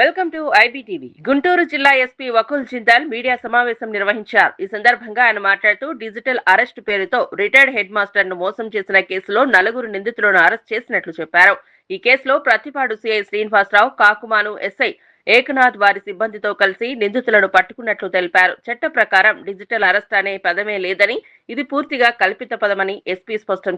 Welcome to IBTV. Guntur జిల్లా SP Vakul Jindal media సమావేశం నిర్వహించారు. ఈ సందర్భంగా ఆయన మాట్లాడుతూ డిజిటల్ అరెస్ట్ పేరుతో రిటైర్డ్ హెడ్ మాస్టర్ ను మోసం చేసిన కేసులో 4 నిందితులను అరెస్ట్ చేసినట్లు చెప్పారు. ఈ కేసులో ప్రతిపాడు సిఐ శ్రీనివాసరావు, కాకుమాను ఎస్ఐ ఏకనాథ్ వారి సిబ్బందితో కలిసి నిందితులను పట్టుకున్నట్లు తెలిపారు. చట్ట ప్రకారం డిజిటల్ అరెస్ట్ అనే పదమే లేదని, ఇది పూర్తిగా కల్పిత పదమని ఎస్పీ స్పష్టం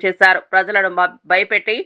చేశారు. ప్రజలను భయపెట్టి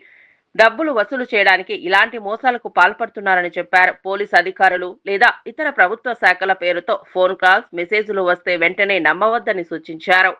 డబ్బులు వసూలు చేయడానికి ఇలాంటి మోసాలకు పాల్పడుతున్నారని చెప్పారు. పోలీసు అధికారులు లేదా ఇతర ప్రభుత్వ శాఖల పేరుతో ఫోన్ కాల్స్, మెసేజ్లు వస్తే వెంటనే నమ్మవద్దని సూచించారు.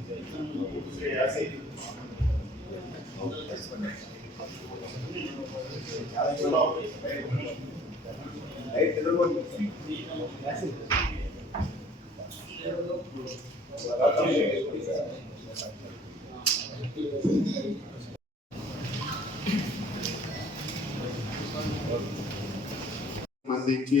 మందికి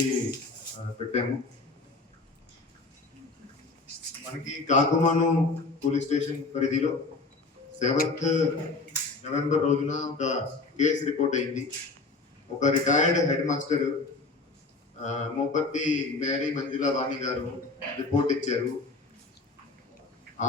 పెట్టాము. మనకి కాకుమాను పోలీస్ స్టేషన్ పరిధిలో 7th నవంబర్ రోజున ఒక కేసు రిపోర్ట్ అయింది. ఒక retired head master Moparthi Mary Manjula Vani garu report ఇచ్చారు.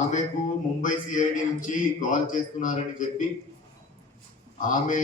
ఆమెకు ముంబై సిఐడి నుంచి కాల్ చేస్తున్నారని చెప్పి ఆమె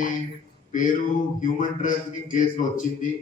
పేరు హ్యూమన్ ట్రాఫికింగ్ కేసులో వచ్చింది.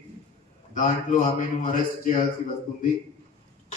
దాంట్లో ఆమెను అరెస్ట్ చేయాల్సి వస్తుంది.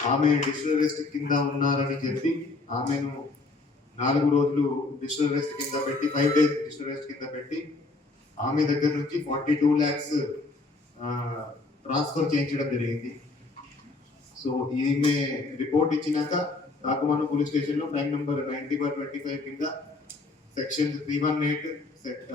ఆమె డిజిటల్ అరెస్ట్ కింద ఉన్నారని చెప్పి ఆమెను 4 రోజులు డిజిటల్ అరెస్ట్ కింద పెట్టి 5 days డిజిటల్ అరెస్ట్ కింద పెట్టి ఆమె దగ్గర నుంచి 42 lakhs ట్రాన్స్ఫర్ చేయించడం జరిగింది. సో ఈమె రిపోర్ట్ ఇచ్చినాక కాకుమాను పోలీస్ స్టేషన్ లో క్రైమ్ నంబర్ 90/25 కింద section 318,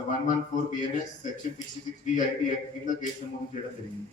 114 BNS, section 66D IT act కింద కేసు నమోదు చేయడం జరిగింది.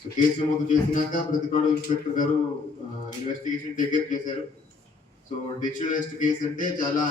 సో కేసు నమోదు చేసినాక ప్రతిపాడు ఇన్స్పెక్టర్ గారు ఇన్వెస్టిగేషన్ టేకప్ చేశారు. సో డిజిటల్ అరెస్ట్ కేసు అంటే చాలా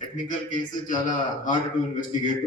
టెక్నికల్ కేసు, చాలా హార్డ్ టు ఇన్వెస్టిగేట్.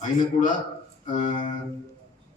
అయినా కూడా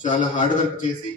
చాలా హార్డ్ వర్క్ చేసి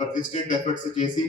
పర్సిస్టెంట్ ఎఫర్ట్స్ చేసి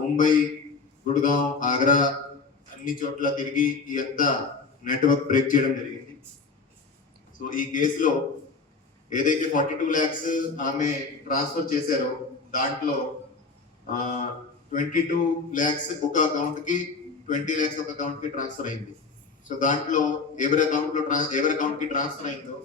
ముంబై, గుడ్గావ్, ఆగ్రా అన్ని చోట్ల తిరిగి ఈ అంతా నెట్వర్క్ బ్రేక్ చేయడం జరిగింది. సో ఈ కేసులో ఏదైతే 42 lakhs ఆమె ట్రాన్స్ఫర్ చేశారో దాంట్లో 22 lakhs ఒక అకౌంట్ కి, 20 lakhs ఒక అకౌంట్ కి ట్రాన్స్ఫర్ అయింది. సో దాంట్లో ఎవరి అకౌంట్ కి ట్రాన్స్ఫర్ అయిందో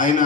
ఆయన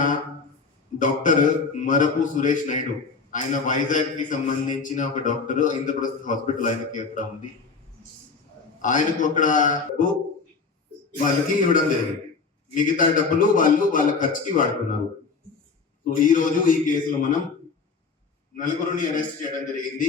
డాక్టర్ మరపు సురేష్ నాయుడు, ఆయన వైజాగ్ కి సంబంధించిన ఒక డాక్టర్. ఇంద్రప్రస్థ హాస్పిటల్ ఆయనకి అక్కడ ఉంది. ఆయనకు అక్కడ వాళ్ళకి ఇవ్వడం జరిగింది. మిగతా డబ్బులు వాళ్ళు వాళ్ళ ఖర్చుకి వాడుతున్నారు. సో ఈ రోజు ఈ కేసులో మనం 4 అరెస్ట్ చేయడం జరిగింది.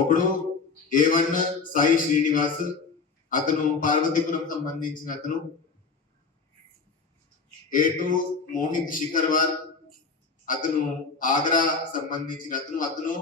ఒకడు A1 సాయి శ్రీనివాస్, అతను పార్వతీపురం సంబంధించిన అతను. A2 మోహిత్ శిఖర్వాల్, అతను ఆగ్రా సంబంధించిన అతను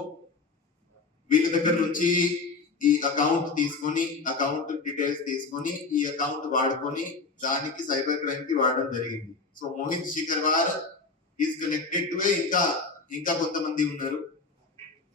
వీళ్ళ దగ్గర నుంచి ఈ అకౌంట్ తీసుకొని, అకౌంట్ డీటెయిల్స్ తీసుకొని ఈ అకౌంట్ వాడుకొని దానికి సైబర్ క్రైమ్ కి వాడడం జరిగింది. So Mohit Shikharwal is connected to ఇంకా కొంతమంది ఉన్నారు.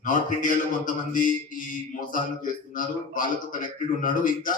నార్త్ ఇండియాలో కొంతమంది ఈ మోసాలు చేస్తున్నారు, వాళ్ళతో కనెక్టెడ్ ఉన్నాడు. ఇంకా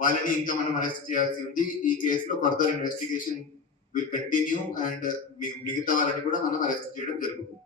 వాళ్ళని ఇంకా మనం అరెస్ట్ చేయాల్సి ఉంది. ఈ కేసులో further investigation will continue and మిగతా వాళ్ళని కూడా మనం అరెస్ట్ చేయడం జరుగుతుంది.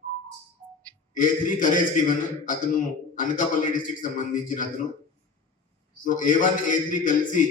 A3 కరేజ్ స్టీవెన్, అతను అనకాపల్లి డిస్ట్రిక్ట్ సంబంధించిన అతను. సో A1, A3 కలిసి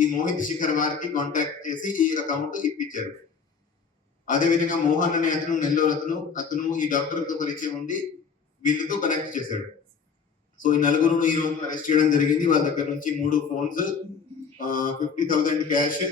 ఈ మోహిత్ శిఖర్ వారికి కాంటాక్ట్ చేసి ఈ అకౌంట్ ఇప్పించారు. అదేవిధంగా మోహన్ అనే అతను నెల్లూరు అతను ఈ డాక్టర్ తో పరిచయం ఉండి వీళ్ళతో కనెక్ట్ చేశాడు. సో ఈ 4 ఈ రోజు అరెస్ట్ చేయడం జరిగింది. వాళ్ళ దగ్గర నుంచి 3 phones, 50,000 క్యాష్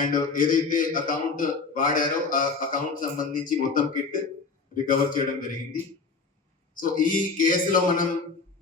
అండ్ ఏదైతే అకౌంట్ వాడారో ఆ అకౌంట్ సంబంధించి మొత్తం కిట్ రికవర్ చేయడం జరిగింది. సో ఈ కేసులో మనం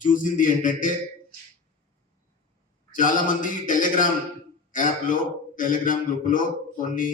చూసింది ఏంటంటే చాలా మంది టెలిగ్రామ్ యాప్ లో, టెలిగ్రామ్ గ్రూప్ లో కొన్ని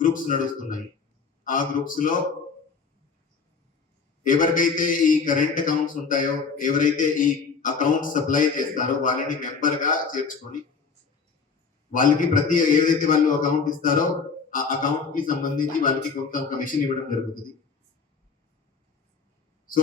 గ్రూప్స్ నడుస్తున్నాయి. ఆ గ్రూప్స్ లో ఎవరికైతే ఈ కరెంట్ అకౌంట్స్ ఉంటాయో, ఎవరైతే ఈ అకౌంట్ సప్లై చేస్తారో వాళ్ళని మెంబర్ గా చేర్చుకొని వాళ్ళకి ప్రతి ఏదైతే వాళ్ళు అకౌంట్ ఇస్తారో ఆ అకౌంట్ కి సంబంధించి వాళ్ళకి కొంత కమిషన్ ఇవ్వడం జరుగుతుంది. సో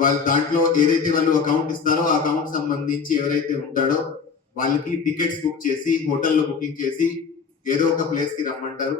వాళ్ళ దాంట్లో ఏదైతే వాళ్ళు అకౌంట్ ఇస్తారో ఆ అకౌంట్ సంబంధించి ఎవరైతే ఉంటాడో వాళ్ళకి టికెట్స్ బుక్ చేసి హోటల్లో బుకింగ్ చేసి ఏదో ఒక ప్లేస్ కి రమ్మంటారు.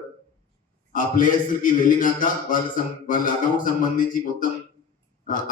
ఆ ప్లేస్ కి వెళ్ళినాక వాళ్ళ అకౌంట్ సంబంధించి మొత్తం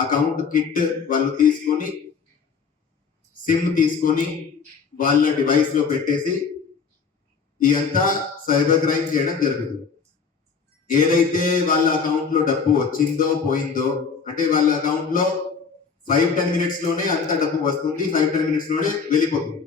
అకౌంట్ కిట్ వాళ్ళు తీసుకొని సిమ్ తీసుకొని వాళ్ళ డివైస్ లో పెట్టేసి ఇదంతా సైబర్ క్రైమ్ చేయడం జరుగుతుంది. ఏదైతే వాళ్ళ అకౌంట్ లో డబ్బు వచ్చిందో పోయిందో, అంటే వాళ్ళ అకౌంట్ లో 5-10 మినిట్స్ లోనే అంత డబ్బు వస్తుంది, 5-10 మినిట్స్ లోనే వెళ్ళిపోతుంది.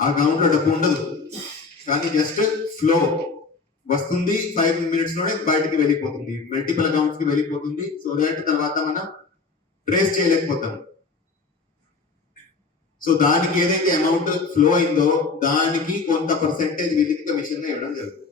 ఆ అకౌంట్ లో డబ్బు ఉండదు, కానీ జస్ట్ ఫ్లో వస్తుంది, 5 మినిట్స్ లోనే బయటికి వెళ్ళిపోతుంది, మల్టిపుల్ అకౌంట్స్ కి వెళ్ళిపోతుంది. సో దాట్ తర్వాత మనం ట్రేస్ చేయలేకపోతాం. సో దానికి ఏదైతే అమౌంట్ ఫ్లో అయిందో దానికి కొంత పర్సెంటేజ్ వీళ్ళకి కమిషన్ గా ఇవ్వడం జరుగుతుంది.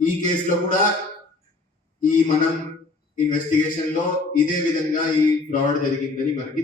ఈ కేసులో కూడా ఈ మనం ఇన్వెస్టిగేషన్ లో ఇదే విధంగా ఈ ఫ్రాడ్ జరిగిందని మనకి